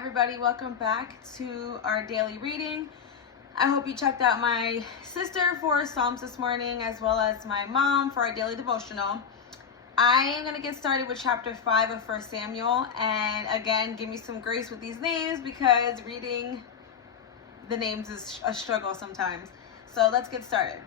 everybody, welcome back to our daily reading. I hope you checked out my sister for Psalms this morning, as well as my mom for our daily devotional. I am going to get started with chapter 5 of 1 Samuel, and again, give me some grace with these names because reading the names is a struggle sometimes. So let's get started.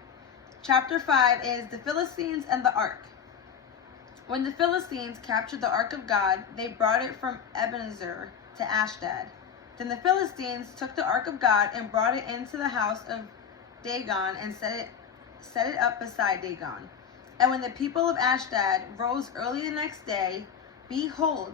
Chapter 5 is the Philistines and the Ark. When the Philistines captured the Ark of God, they brought it from Ebenezer to Ashdod. Then the Philistines took the Ark of God and brought it into the house of Dagon and set it up beside Dagon. And when the people of Ashdod rose early the next day, behold,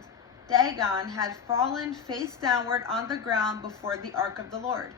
Dagon had fallen face downward on the ground before the Ark of the Lord.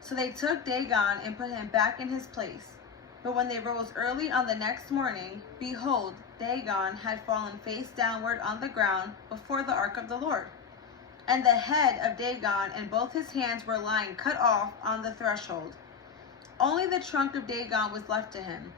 So they took Dagon and put him back in his place. But when they rose early on the next morning, behold, Dagon had fallen face downward on the ground before the Ark of the Lord. And the head of Dagon and both his hands were lying cut off on the threshold. Only the trunk of Dagon was left to him.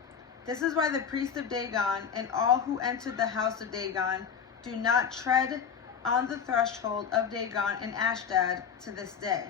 This is why the priest of Dagon and all who entered the house of Dagon do not tread on the threshold of Dagon in Ashdod to this day.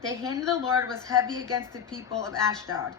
The hand of the Lord was heavy against the people of Ashdod,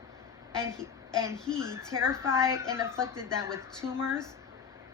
and he terrified and afflicted them with tumors,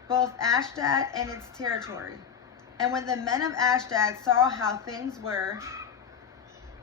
both Ashdod and its territory. And when the men of Ashdod saw how things were,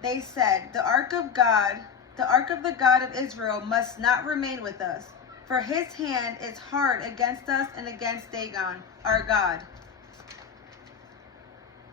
they said, The ark of the God of Israel must not remain with us, for his hand is hard against us and against Dagon, our God.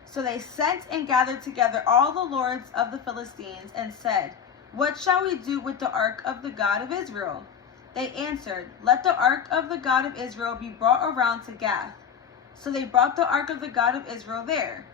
So they sent and gathered together all the lords of the Philistines and said, What shall we do with the ark of the God of Israel? They answered, Let the ark of the God of Israel be brought around to Gath. So they brought the ark of the God of Israel there.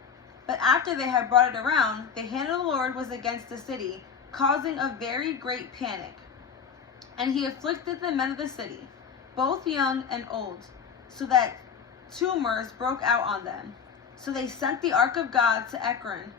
But after they had brought it around, the hand of the Lord was against the city, causing a very great panic. And he afflicted the men of the city, both young and old, so that tumors broke out on them. So they sent the ark of God to Ekron.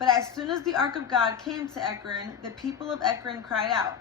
But as soon as the ark of God came to Ekron, the people of Ekron cried out,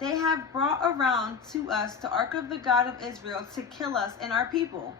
They have brought around to us the ark of the God of Israel to kill us and our people.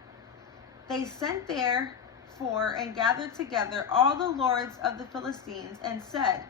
They sent therefore and gathered together all the lords of the Philistines and said,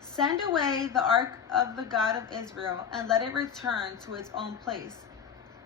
Send away the ark of the God of Israel and let it return to its own place,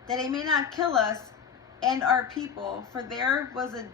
that it may not kill us and our people, for there was a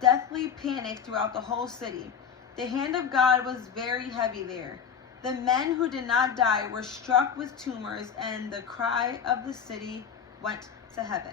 deathly panic throughout the whole city. The hand of God was very heavy there. The men who did not die were struck with tumors, and the cry of the city went to heaven.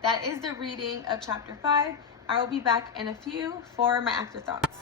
That is the reading of chapter 5. I will be back in a few for my afterthoughts.